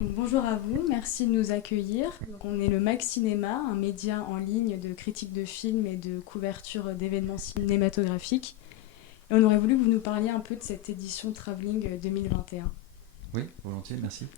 Donc, bonjour à vous, merci de nous accueillir. Donc, on est le Mag Cinéma, un média en ligne de critique de films et de couverture d'événements cinématographiques. Et on aurait voulu que vous nous parliez un peu de cette édition Travelling 2021. Oui, volontiers, merci.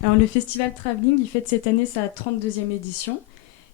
Alors le festival Travelling, il fête cette année sa 32e édition.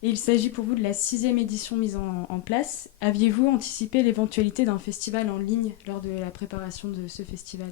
Et il s'agit pour vous de la 6e édition mise en place. Aviez-vous anticipé l'éventualité d'un festival en ligne lors de la préparation de ce festival?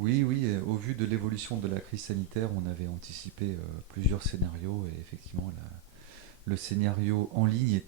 Oui, oui, au vu de l'évolution de la crise sanitaire, on avait anticipé plusieurs scénarios et effectivement, le scénario en ligne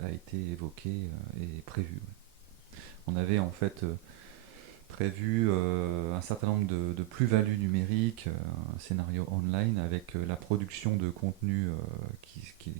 a été évoqué et prévu. On avait en fait prévu un certain nombre de plus-values numériques, un scénario online avec la production de contenu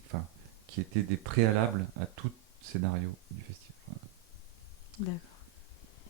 enfin, qui était des préalables à tout scénario du festival. D'accord.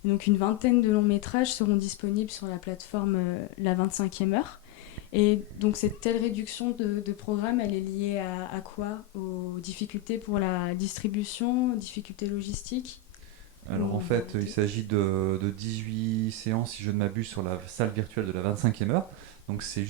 Donc une vingtaine de longs métrages seront disponibles sur la plateforme La 25e heure. Et donc cette telle réduction de programme, elle est liée à quoi? Aux difficultés pour la distribution, aux difficultés logistiques Alors en ou fait, il volonté? s'agit de 18 séances, si je ne m'abuse, sur la salle virtuelle de la 25e heure. Donc c'est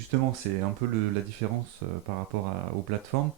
un peu la différence par rapport aux plateformes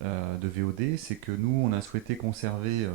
de VOD, c'est que nous, on a souhaité conserver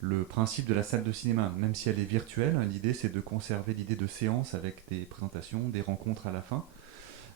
le principe de la salle de cinéma. Même si elle est virtuelle, l'idée c'est de conserver l'idée de séance avec des présentations, des rencontres à la fin,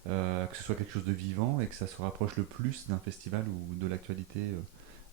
que ce soit quelque chose de vivant et que ça se rapproche le plus d'un festival ou de l'actualité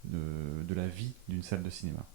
de la vie d'une salle de cinéma.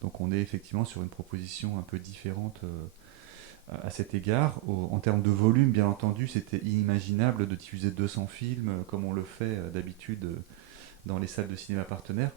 Donc on est effectivement sur une proposition un peu différente à cet égard. En termes de volume, bien entendu, c'était inimaginable de diffuser 200 films comme on le fait d'habitude dans les salles de cinéma partenaires.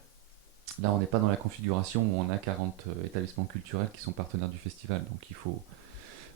Là, on n'est pas dans la configuration où on a 40 établissements culturels qui sont partenaires du festival. Donc il faut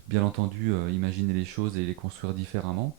bien entendu imaginer les choses et les construire différemment.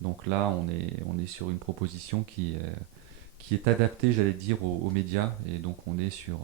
Donc là, on est sur une proposition qui est adaptée, j'allais dire, aux médias. Et donc on est sur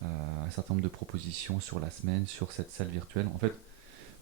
un certain nombre de propositions sur la semaine, sur cette salle virtuelle. En fait,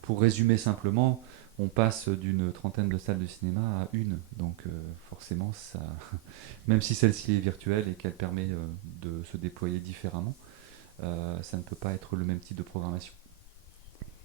pour résumer simplement, on passe d'une trentaine de salles de cinéma à une. Donc forcément, ça, même si celle-ci est virtuelle et qu'elle permet de se déployer différemment, ça ne peut pas être le même type de programmation.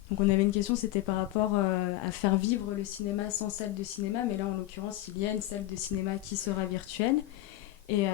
Donc on avait une question, c'était par rapport à faire vivre le cinéma sans salle de cinéma, mais là en l'occurrence il y a une salle de cinéma qui sera virtuelle. Et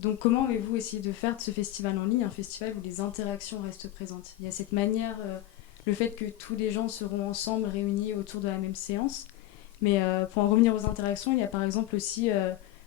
donc comment avez-vous essayé de faire de ce festival en ligne un festival où les interactions restent présentes? Il y a cette manière, le fait que tous les gens seront ensemble réunis autour de la même séance. Mais pour en revenir aux interactions, il y a par exemple aussi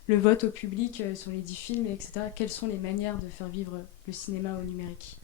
le vote au public sur les 10 films, etc. Quelles sont les manières de faire vivre le cinéma au numérique?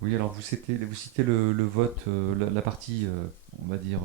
Oui, alors vous citez le vote, la partie, on va dire,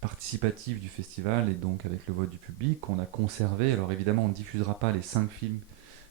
participative du festival et donc avec le vote du public qu'on a conservé. Alors évidemment, on ne diffusera pas les 5 films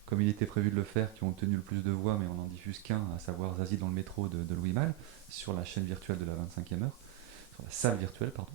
comme il était prévu de le faire, qui ont obtenu le plus de voix, mais on n'en diffuse qu'un, à savoir Zazie dans le métro de Louis Malle, sur la chaîne virtuelle de la 25e heure, sur la salle virtuelle, pardon.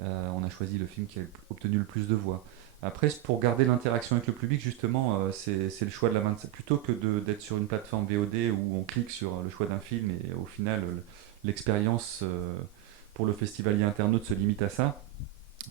On a choisi le film qui a obtenu le plus de voix. Après, pour garder l'interaction avec le public, justement, c'est le choix de la 25. Plutôt que d'être sur une plateforme VOD où on clique sur le choix d'un film et au final, l'expérience pour le festivalier internaute se limite à ça.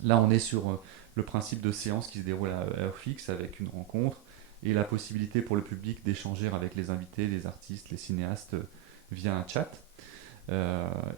Là, on est sur le principe de séance qui se déroule à heure fixe avec une rencontre et la possibilité pour le public d'échanger avec les invités, les artistes, les cinéastes via un chat.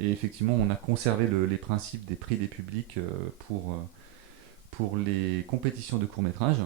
Et effectivement, on a conservé les principes des prix des publics pour les compétitions de court-métrage,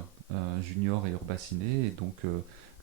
junior et urbaciné. Et donc,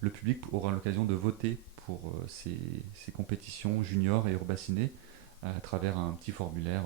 le public aura l'occasion de voter pour ces compétitions junior et urbaciné à travers un petit formulaire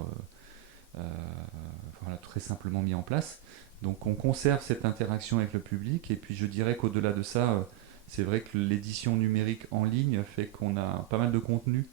voilà, très simplement mis en place. Donc on conserve cette interaction avec le public et puis je dirais qu'au-delà de ça, c'est vrai que l'édition numérique en ligne fait qu'on a pas mal de contenus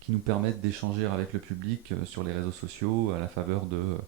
qui nous permettent d'échanger avec le public sur les réseaux sociaux à la faveur euh,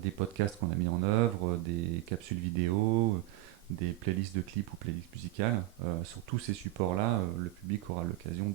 des podcasts qu'on a mis en œuvre, des capsules vidéo, des playlists de clips ou playlists musicales. Sur tous ces supports-là, le public aura l'occasion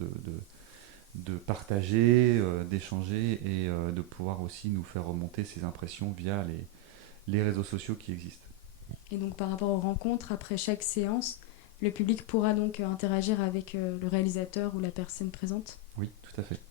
de partager, d'échanger et de pouvoir aussi nous faire remonter ses impressions via les réseaux sociaux qui existent. Et donc par rapport aux rencontres, après chaque séance, le public pourra donc interagir avec le réalisateur ou la personne présente. Oui, tout à fait.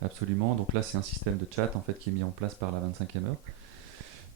Absolument. Donc là, c'est un système de chat en fait qui est mis en place par la 25e heure.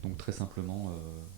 Donc très simplement,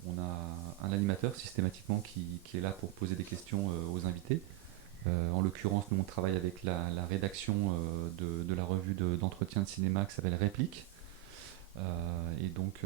on a un animateur systématiquement qui est là pour poser des questions aux invités. En l'occurrence, nous on travaille avec la rédaction de la revue d'entretien de cinéma qui s'appelle Réplique. Et donc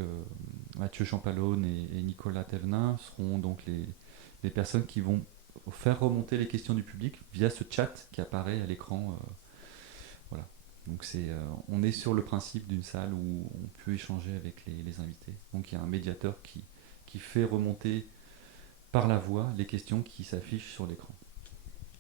Mathieu Champalone et Nicolas Thévenin seront donc les personnes qui vont faire remonter les questions du public via ce chat qui apparaît à l'écran. Voilà. Donc on est sur le principe d'une salle où on peut échanger avec les invités. Donc il y a un médiateur qui fait remonter par la voix les questions qui s'affichent sur l'écran.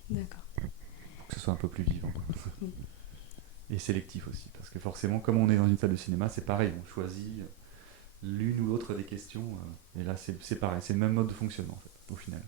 D'accord. Pour que ce soit un peu plus vivant. Oui. Et sélectif aussi. Parce que forcément, comme on est dans une salle de cinéma, c'est pareil. On choisit l'une ou l'autre des questions. Et là, c'est pareil. C'est le même mode de fonctionnement, en fait, au final.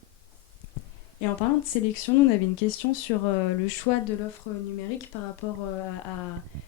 Et en parlant de sélection, nous, on avait une question sur le choix de l'offre numérique par rapport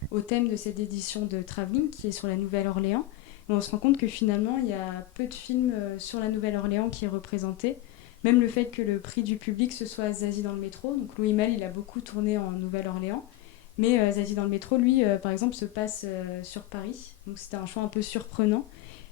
au thème de cette édition de Travelling qui est sur la Nouvelle-Orléans. Et on se rend compte que finalement, il y a peu de films sur la Nouvelle-Orléans qui est représenté. Même le fait que le prix du public, ce soit Zazie dans le métro. Donc Louis Malle, il a beaucoup tourné en Nouvelle-Orléans. Mais Zazie dans le métro, lui, par exemple, se passe sur Paris. Donc c'était un choix un peu surprenant.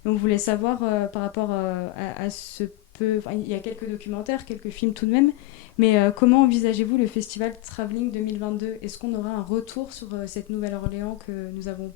Et on voulait savoir par rapport à ce peu... Enfin, il y a quelques documentaires, quelques films tout de même. Mais comment envisagez-vous le festival Travelling 2022 ? Est-ce qu'on aura un retour sur cette Nouvelle-Orléans que nous avons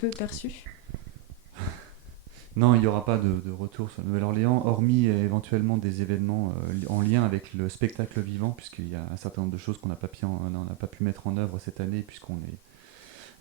peu perçue ? Non, il n'y aura pas de retour sur Nouvelle-Orléans, hormis éventuellement des événements en lien avec le spectacle vivant, puisqu'il y a un certain nombre de choses qu'on n'a pas pu mettre en œuvre cette année,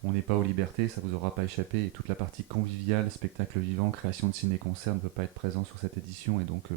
on n'est pas aux libertés, ça vous aura pas échappé, et toute la partie conviviale, spectacle vivant, création de ciné-concert ne peut pas être présent sur cette édition, et donc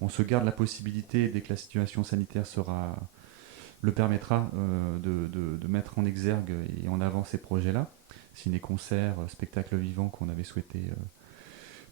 on se garde la possibilité, dès que la situation sanitaire le permettra, de mettre en exergue et en avant ces projets-là, ciné-concert, spectacle vivant qu'on avait souhaité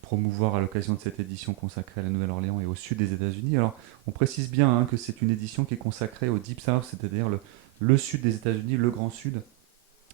promouvoir à l'occasion de cette édition consacrée à la Nouvelle-Orléans et au sud des États-Unis. Alors, on précise bien que c'est une édition qui est consacrée au Deep South, c'est-à-dire le sud des États-Unis, le Grand Sud.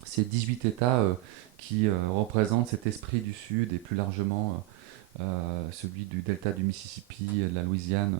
C'est 18 États qui représentent cet esprit du Sud et plus largement celui du delta du Mississippi, de la Louisiane.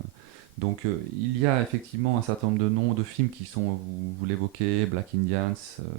Donc il y a effectivement un certain nombre de noms de films qui sont, vous l'évoquez, Black Indians,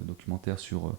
documentaire sur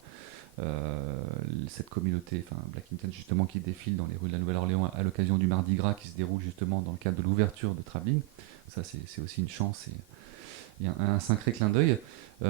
cette communauté, enfin Black Indians justement qui défile dans les rues de la Nouvelle-Orléans à l'occasion du Mardi Gras qui se déroule justement dans le cadre de l'ouverture de Travelling. Ça c'est aussi une chance et il y a un sacré clin d'œil. Il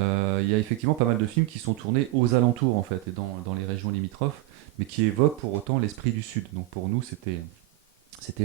y a effectivement pas mal de films qui sont tournés aux alentours en fait et dans les régions limitrophes, mais qui évoquent pour autant l'esprit du Sud. Donc pour nous c'était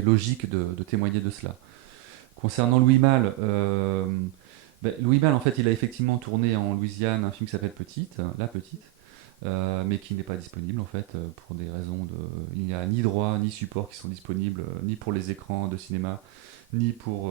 logique de témoigner de cela. Concernant Louis Malle, Louis Malle en fait il a effectivement tourné en Louisiane un film qui s'appelle Petite, La Petite, mais qui n'est pas disponible en fait pour des raisons de... Il n'y a ni droit ni support qui sont disponibles, ni pour les écrans de cinéma, ni pour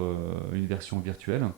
une version virtuelle.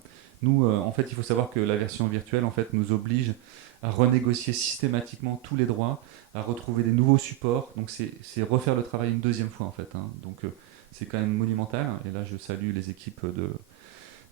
Nous, en fait, il faut savoir que la version virtuelle en fait, nous oblige à renégocier systématiquement tous les droits, à retrouver des nouveaux supports. Donc c'est refaire le travail une deuxième fois en fait. Donc c'est quand même monumental. Et là, je salue les équipes de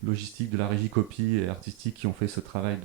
logistique, de la régie copie et artistique qui ont fait ce travail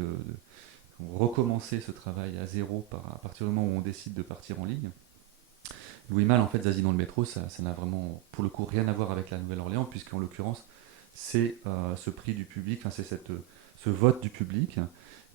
recommencer ce travail à zéro à partir du moment où on décide de partir en ligne. Louis Malle, en fait, Zazie dans le métro, ça n'a vraiment, pour le coup, rien à voir avec la Nouvelle-Orléans, puisqu'en l'occurrence, c'est ce prix du public, enfin, ce vote du public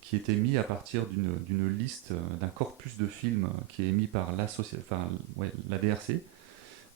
qui est émis à partir d'une liste, d'un corpus de films qui est émis par l'ADRC,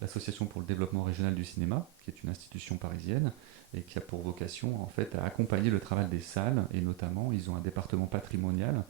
l'Association pour le développement régional du cinéma, qui est une institution parisienne et qui a pour vocation en fait à accompagner le travail des salles, et notamment ils ont un département patrimonial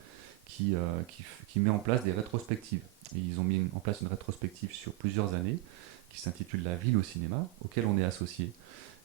qui met en place des rétrospectives. Et ils ont mis en place une rétrospective sur plusieurs années qui s'intitule La ville au cinéma, auquel on est associé.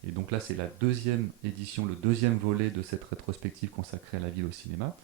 Et donc là, c'est la deuxième édition, le deuxième volet de cette rétrospective consacrée à la ville au cinéma.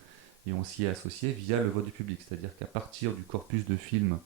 Et on s'y est associé via le vote du public, c'est-à-dire qu'à partir du corpus de films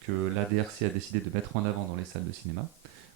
que l'ADRC a décidé de mettre en avant dans les salles de cinéma,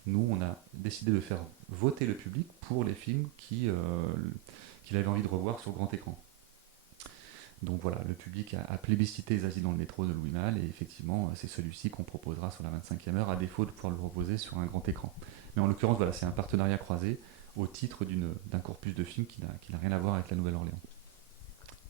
nous, on a décidé de faire voter le public pour les films qu'il avait envie de revoir sur grand écran. Donc voilà, le public a plébiscité Zazie dans le métro de Louis Malle, et effectivement, c'est celui-ci qu'on proposera sur la 25e heure, à défaut de pouvoir le proposer sur un grand écran. Mais en l'occurrence, voilà, c'est un partenariat croisé au titre d'un corpus de films qui n'a rien à voir avec la Nouvelle-Orléans.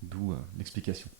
D'où l'explication.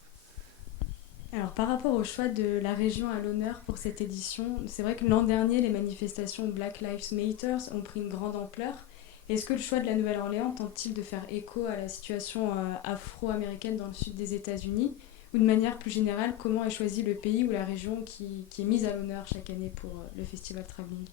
Alors par rapport au choix de la région à l'honneur pour cette édition, c'est vrai que l'an dernier, les manifestations Black Lives Matter ont pris une grande ampleur. Est-ce que le choix de la Nouvelle-Orléans tente-t-il de faire écho à la situation afro-américaine dans le sud des États-Unis ? Ou de manière plus générale, comment est choisi le pays ou la région qui est mise à l'honneur chaque année pour le festival Travelling ?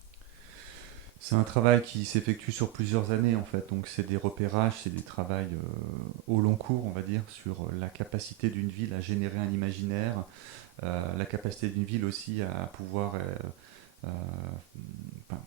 C'est un travail qui s'effectue sur plusieurs années en fait, donc c'est des repérages, c'est des travails au long cours on va dire, sur la capacité d'une ville à générer un imaginaire, la capacité d'une ville aussi à pouvoir, euh, enfin,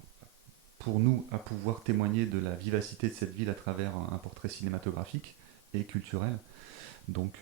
pour nous, à pouvoir témoigner de la vivacité de cette ville à travers un portrait cinématographique et culturel. Donc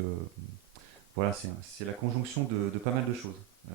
voilà, c'est la conjonction de pas mal de choses. Euh,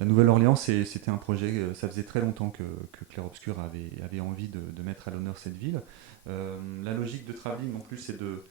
la Nouvelle-Orléans, c'était un projet, ça faisait très longtemps que Clair Obscur avait envie de mettre à l'honneur cette ville. La logique de travelling, en plus, c'est de,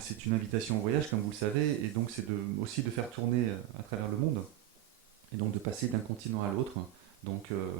c'est une invitation au voyage, comme vous le savez, et donc c'est aussi de faire tourner à travers le monde, et donc de passer d'un continent à l'autre. Donc euh,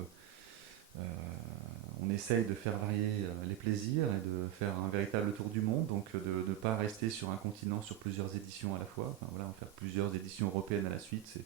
on essaye de faire varier les plaisirs et de faire un véritable tour du monde, donc de ne pas rester sur un continent sur plusieurs éditions à la fois. Enfin, voilà, on fait plusieurs éditions européennes à la suite.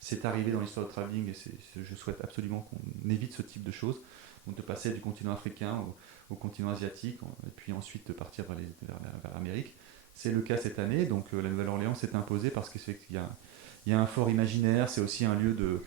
C'est arrivé dans l'histoire du travelling et je souhaite absolument qu'on évite ce type de choses. Donc de passer du continent africain au continent asiatique et puis ensuite de partir vers l'Amérique. C'est le cas cette année, donc la Nouvelle-Orléans s'est imposée parce qu'il y a un fort imaginaire, c'est aussi un lieu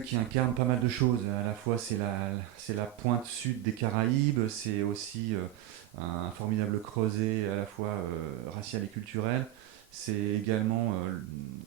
qui incarne pas mal de choses. À la fois, c'est la pointe sud des Caraïbes, c'est aussi un formidable creuset à la fois racial et culturel. C'est également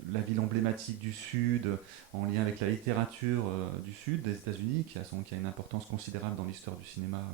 la ville emblématique du Sud, en lien avec la littérature du Sud des États-Unis, qui a une importance considérable dans l'histoire du cinéma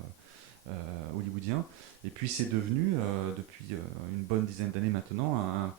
hollywoodien. Et puis c'est devenu, depuis une bonne dizaine d'années maintenant,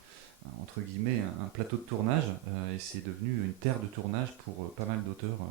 entre guillemets un plateau de tournage et c'est devenu une terre de tournage pour pas mal d'auteurs,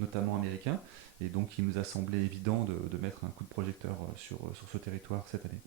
notamment américains. Et donc il nous a semblé évident de mettre un coup de projecteur sur ce territoire cette année.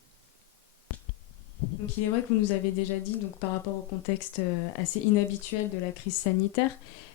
Donc il est vrai que vous nous avez déjà dit, donc par rapport au contexte assez inhabituel de la crise sanitaire,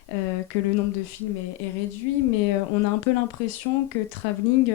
que le nombre de films est réduit, mais on a un peu l'impression que Travelling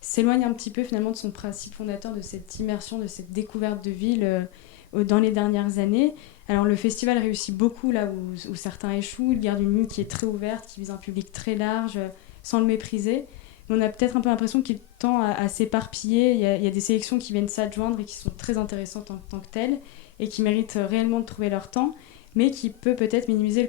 s'éloigne un petit peu finalement de son principe fondateur, de cette immersion, de cette découverte de ville dans les dernières années. Alors le festival réussit beaucoup là où certains échouent, il garde une ligne qui est très ouverte, qui vise un public très large, sans le mépriser. Mais on a peut-être un peu l'impression qu'il tend à s'éparpiller. Il y a des sélections qui viennent s'adjoindre et qui sont très intéressantes en tant que telles et qui méritent réellement de trouver leur temps, mais qui peut peut-être minimiser le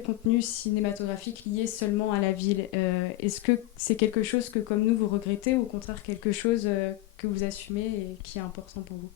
contenu cinématographique lié seulement à la ville. Est-ce que c'est quelque chose que, comme nous, vous regrettez ou au contraire quelque chose que vous assumez et qui est important pour vous?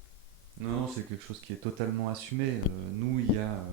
Non, c'est quelque chose qui est totalement assumé. Nous, il y a,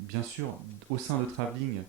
bien sûr, au sein de Travelling,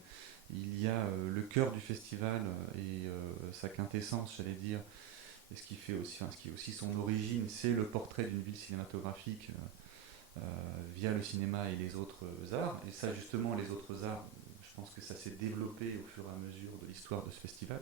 il y a le cœur du festival et sa quintessence, j'allais dire, et ce qui fait aussi, enfin, ce qui est aussi son origine, c'est le portrait d'une ville cinématographique via le cinéma et les autres arts. Et ça, justement, les autres arts, je pense que ça s'est développé au fur et à mesure de l'histoire de ce festival,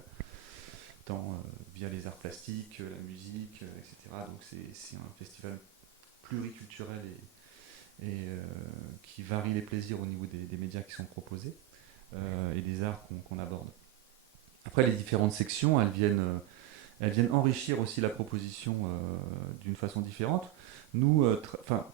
tant via les arts plastiques, la musique, etc. Donc c'est un festival pluriculturel et qui varie les plaisirs au niveau des médias qui sont proposés et des arts qu'on aborde. Après, les différentes sections, elles viennent enrichir aussi la proposition d'une façon différente. Nous,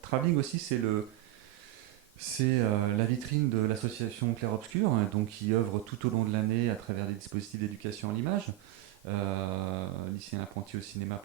Travelling aussi, c'est la vitrine de l'association Clair Obscur, hein, donc qui œuvre tout au long de l'année à travers des dispositifs d'éducation à l'image. Lycéen apprenti au cinéma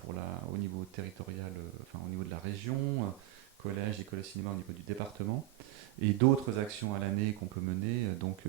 au niveau territorial, enfin au niveau de la région, collège, école de cinéma au niveau du département, et d'autres actions à l'année qu'on peut mener. Donc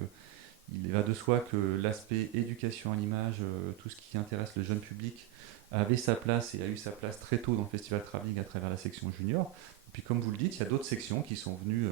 il va de soi que l'aspect éducation à l'image, tout ce qui intéresse le jeune public, avait sa place et a eu sa place très tôt dans le festival Travelling à travers la section junior. Et puis comme vous le dites, il y a d'autres sections qui sont venues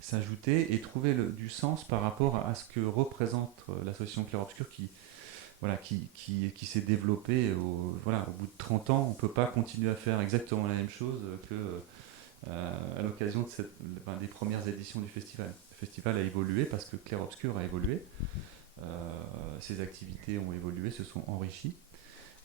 s'ajouter et trouver du sens par rapport à ce que représente l'association Clair Obscur qui s'est développée au bout de 30 ans. On ne peut pas continuer à faire exactement la même chose à l'occasion des premières éditions du festival. Le festival a évolué parce que Clair Obscur a évolué. Ses activités ont évolué, se sont enrichies.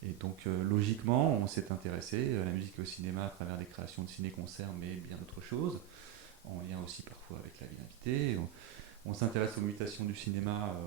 Et donc, logiquement, on s'est intéressé à la musique et au cinéma à travers des créations de ciné-concerts, mais bien d'autres choses, en lien aussi parfois avec la ville invitée. On s'intéresse aux mutations du cinéma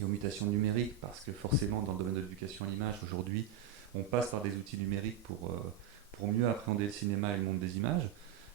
et aux mutations numériques, parce que forcément, dans le domaine de l'éducation à l'image, aujourd'hui, on passe par des outils numériques pour mieux appréhender le cinéma et le monde des images.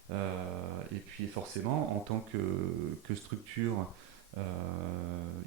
Et puis forcément, en tant que structure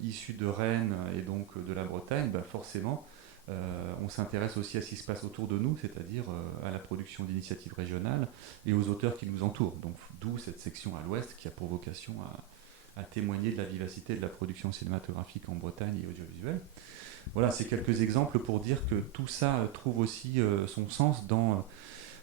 issue de Rennes et donc de la Bretagne, bah forcément, on s'intéresse aussi à ce qui se passe autour de nous, c'est-à-dire à la production d'initiatives régionales et aux auteurs qui nous entourent. Donc d'où cette section à l'ouest qui a pour vocation à témoigner de la vivacité de la production cinématographique en Bretagne et audiovisuelle. Voilà, c'est quelques exemples pour dire que tout ça trouve aussi son sens dans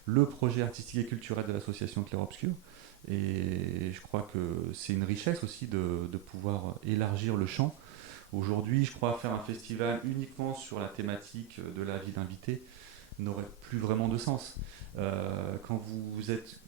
le projet artistique et culturel de l'association Clair Obscur, Et je crois que c'est une richesse aussi de pouvoir élargir le champ. Aujourd'hui, je crois faire un festival uniquement sur la thématique de la vie d'invité n'aurait plus vraiment de sens. Quand vous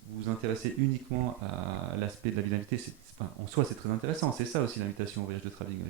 vous intéressez uniquement à l'aspect de la vie d'invité, enfin, en soi c'est très intéressant, c'est ça aussi l'invitation au voyage de travelling,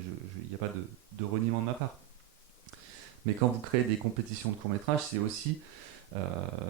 il n'y a pas de reniement de ma part. Mais quand vous créez des compétitions de court-métrage, c'est aussi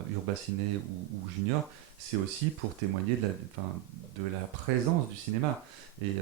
Urbaciné ou Junior, c'est aussi pour témoigner enfin, de la présence du cinéma et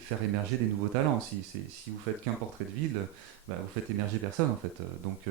faire émerger des nouveaux talents. Si vous faites qu'un portrait de ville, bah, vous faites émerger personne en fait. Donc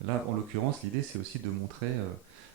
là, en l'occurrence, l'idée c'est aussi de montrer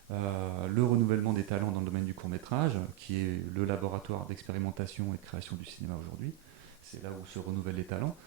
le renouvellement des talents dans le domaine du court-métrage, qui est le laboratoire d'expérimentation et de création du cinéma aujourd'hui. C'est là où se renouvellent les talents.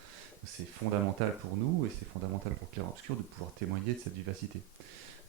C'est fondamental pour nous et c'est fondamental pour Clair Obscur de pouvoir témoigner de cette vivacité.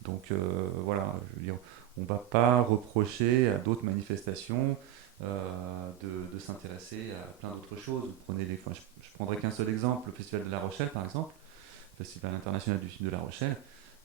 Donc voilà, je veux dire, on ne va pas reprocher à d'autres manifestations de s'intéresser à plein d'autres choses. Vous prenez enfin, je prendrai qu'un seul exemple, le Festival de La Rochelle par exemple, le Festival international du film de La Rochelle.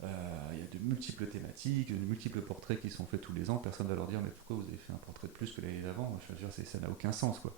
Il y a de multiples thématiques, de multiples portraits qui sont faits tous les ans. Personne ne va leur dire mais pourquoi vous avez fait un portrait de plus que l'année d'avant. Je veux dire, ça n'a aucun sens, quoi.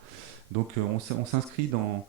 Donc on s'inscrit dans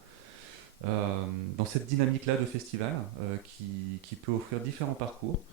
cette dynamique-là de festival qui peut offrir différents parcours.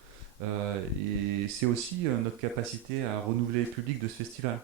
Et c'est aussi notre capacité à renouveler le public de ce festival.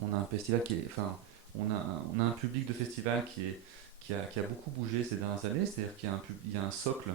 On a un festival enfin, on a un public de festival qui a beaucoup bougé ces dernières années. C'est-à-dire qu'il y a il y a un socle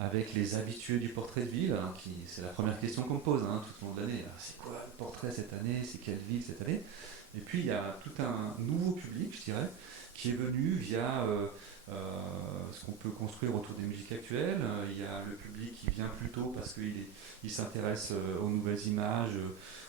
avec les habitués du portrait de ville. Hein, c'est la première question qu'on me pose tout au long de l'année. C'est quoi le portrait cette année? C'est quelle ville cette année? Et puis il y a tout un nouveau public, je dirais, qui est venu via ce qu'on peut construire autour des musiques actuelles. Il y a le public qui vient plus tôt parce qu'il s'intéresse aux nouvelles images,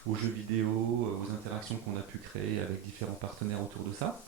aux jeux vidéo, aux interactions qu'on a pu créer avec différents partenaires autour de ça,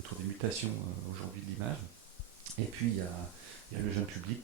autour des mutations aujourd'hui de l'image. Et puis il y a le jeune public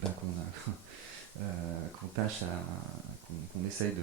qu'on tâche qu'on essaye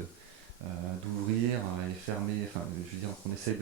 d'ouvrir et fermer, enfin je veux dire qu'on essaye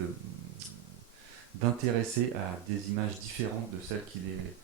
d'intéresser à des images différentes de celles qu'il est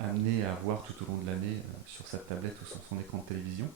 amené à voir tout au long de l'année sur sa tablette ou sur son écran de télévision.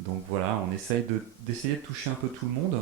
Donc voilà, on essaye d'essayer de toucher un peu tout le monde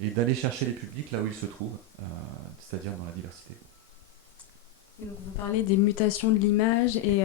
et d'aller chercher les publics là où ils se trouvent, c'est-à-dire dans la diversité. Et donc vous parlez des mutations de l'image et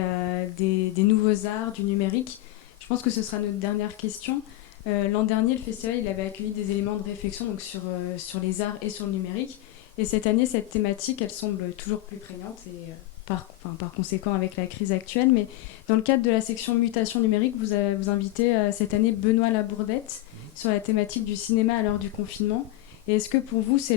des nouveaux arts, du numérique. Je pense que ce sera notre dernière question. L'an dernier, le festival il avait accueilli des éléments de réflexion donc sur les arts et sur le numérique. Et cette année, cette thématique, elle semble toujours plus prégnante et par conséquent avec la crise actuelle. Mais dans le cadre de la section mutation numérique, vous invitez cette année Benoît Labourdette sur la thématique du cinéma à l'heure du confinement. Et est-ce que pour vous, c'est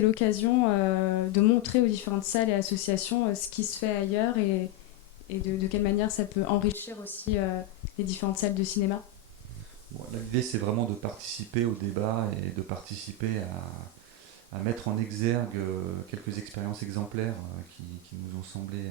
l'occasion de montrer aux différentes salles et associations ce qui se fait ailleurs et de quelle manière ça peut enrichir aussi les différentes salles de cinéma? Bon, l'idée, c'est vraiment de participer au débat et de participer à mettre en exergue quelques expériences exemplaires qui nous ont semblé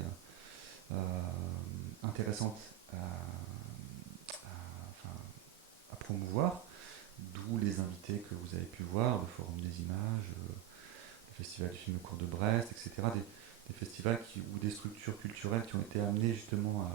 intéressantes enfin, à promouvoir, d'où les invités que vous avez pu voir, le Forum des images, le Festival du film au cours de Brest, etc. Des festivals ou des structures culturelles qui ont été amenées justement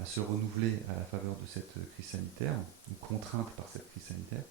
à se renouveler à la faveur de cette crise sanitaire, ou contraintes par cette crise sanitaire.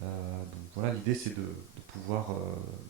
Donc voilà, l'idée c'est de pouvoir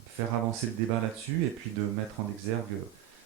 faire avancer le débat là-dessus et puis de mettre en exergue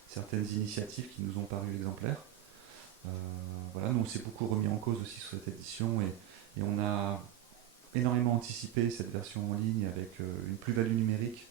certaines initiatives qui nous ont paru exemplaires. Voilà, nous on s'est beaucoup remis en cause aussi sur cette édition et on a énormément anticipé cette version en ligne avec une plus-value numérique,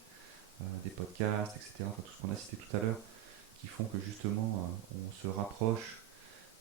des podcasts, etc. Enfin, tout ce qu'on a cité tout à l'heure, qui font que justement on se rapproche,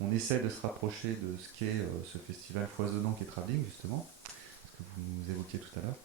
on essaie de se rapprocher de ce qu'est ce festival foisonnant qu'est Travelling, justement, ce que vous nous évoquiez tout à l'heure.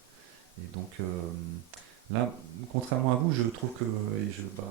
Et donc là, contrairement à vous, je trouve que,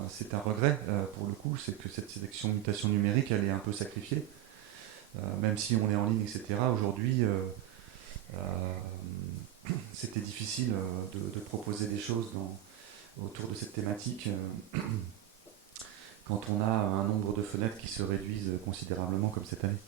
c'est un regret pour le coup, c'est que cette sélection mutation numérique, elle est un peu sacrifiée, même si on est en ligne, etc. Aujourd'hui, euh, c'était difficile de proposer des choses autour de cette thématique quand on a un nombre de fenêtres qui se réduisent considérablement comme cette année.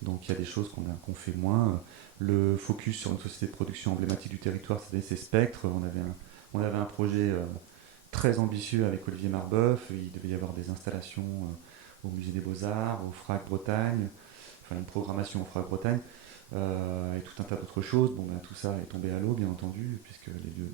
Donc il y a des choses qu'on fait moins. Le focus sur une société de production emblématique du territoire, c'est Spectre. On avait un projet très ambitieux avec Olivier Marbeuf. Il devait y avoir des installations au Musée des Beaux-Arts, au FRAC Bretagne, enfin une programmation au FRAC Bretagne, et tout un tas d'autres choses. Bon, tout ça est tombé à l'eau, bien entendu, puisque les lieux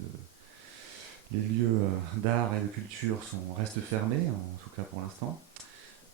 les lieux d'art et de culture restent fermés, en tout cas pour l'instant.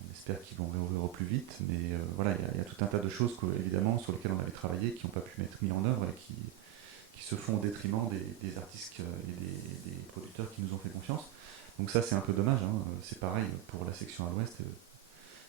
On espère qu'ils vont réouvrir au plus vite, mais voilà, il y a tout un tas de choses évidemment sur lesquelles on avait travaillé qui n'ont pas pu être mis en œuvre et qui se font au détriment des artistes et des producteurs qui nous ont fait confiance. Donc ça c'est un peu dommage, hein. C'est pareil pour la section à l'ouest,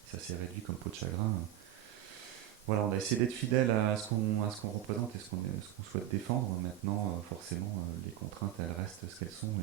ça s'est réduit comme peau de chagrin. Voilà, on a essayé d'être fidèle à ce qu'on représente et ce qu'on souhaite défendre. Maintenant, forcément, les contraintes, elles restent ce qu'elles sont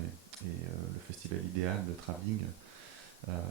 et le festival idéal, le travelling,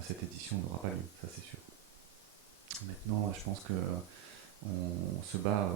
cette édition n'aura pas lieu, ça c'est sûr. Maintenant, je pense que on se bat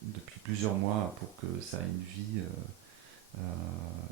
depuis plusieurs mois pour que ça ait une vie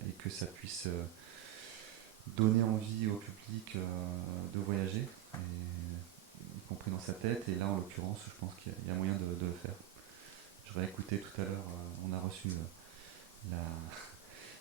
et que ça puisse donner envie au public de voyager, y compris dans sa tête. Et là, en l'occurrence, je pense qu'il y a moyen de le faire. Je réécoutais tout à l'heure, on a reçu la,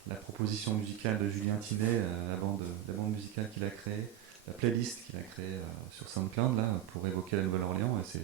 la proposition musicale de Julien Tinet, la bande musicale qu'il a créée, la playlist qu'il a créée sur SoundCloud là, pour évoquer la Nouvelle-Orléans. Et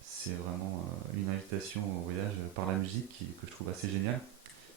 c'est vraiment une invitation au voyage par la musique que je trouve assez géniale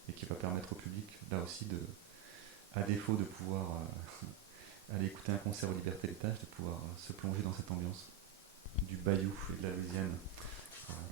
et qui va permettre au public, là aussi, à défaut de pouvoir aller écouter un concert au Liberté L'étage, de pouvoir se plonger dans cette ambiance du Bayou et de la Louisiane. Voilà.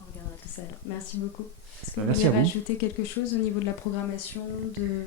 On regardera tout ça alors. Merci beaucoup. Est-ce que vous Merci voulez à vous. rajouter quelque chose au niveau de la programmation, de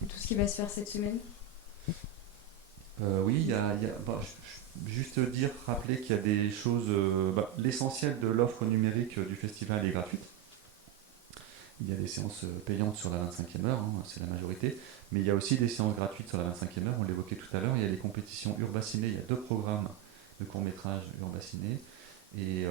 tout ce qui va se faire cette semaine? Oui, juste rappeler qu'il y a des choses. L'essentiel de l'offre numérique du festival est gratuite. Il y a des séances payantes sur la 25e heure, hein, c'est la majorité, mais il y a aussi des séances gratuites sur la 25e heure, on l'évoquait tout à l'heure. Il y a les compétitions Urbaciné, il y a 2 programmes de court-métrage Urbaciné, et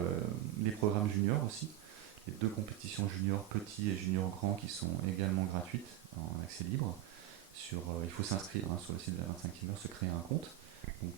les programmes juniors aussi. Les 2 compétitions juniors petits et juniors grands qui sont également gratuites en accès libre. Il faut s'inscrire sur le site de la 25e heure, se créer un compte. Donc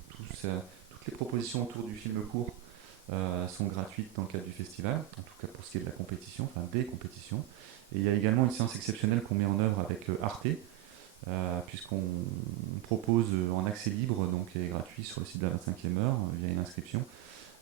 toutes les propositions autour du film court sont gratuites dans le cadre du festival, en tout cas pour ce qui est de la compétition, enfin des compétitions. Et il y a également une séance exceptionnelle qu'on met en œuvre avec Arte, puisqu'on propose en accès libre, donc et gratuit sur le site de la 25e heure, via une inscription,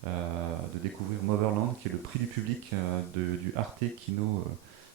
de découvrir Motherland, qui est le prix du public du Arte Kino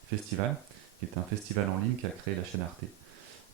Festival, qui est un festival en ligne qu'a créé la chaîne Arte.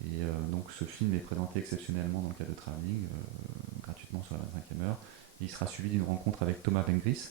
Et donc ce film est présenté exceptionnellement dans le cadre de Travelling, gratuitement sur la 25e heure. Et il sera suivi d'une rencontre avec Thomas Vengris,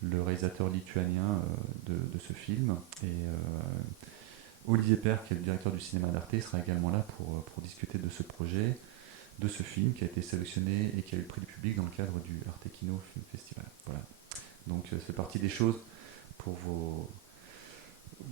le réalisateur lituanien de ce film. Et Olivier Père, qui est le directeur du cinéma d'Arte, sera également là pour discuter de ce projet, de ce film qui a été sélectionné et qui a eu le prix du public dans le cadre du Arte Kino Film Festival. Voilà. Donc ça fait partie des choses pour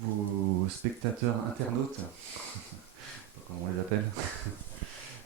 vos spectateurs internautes, comme on les appelle,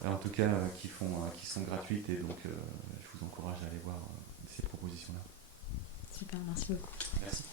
en tout cas qui sont gratuites, et donc je vous encourage à aller voir ces propositions-là. Super, merci beaucoup. Merci.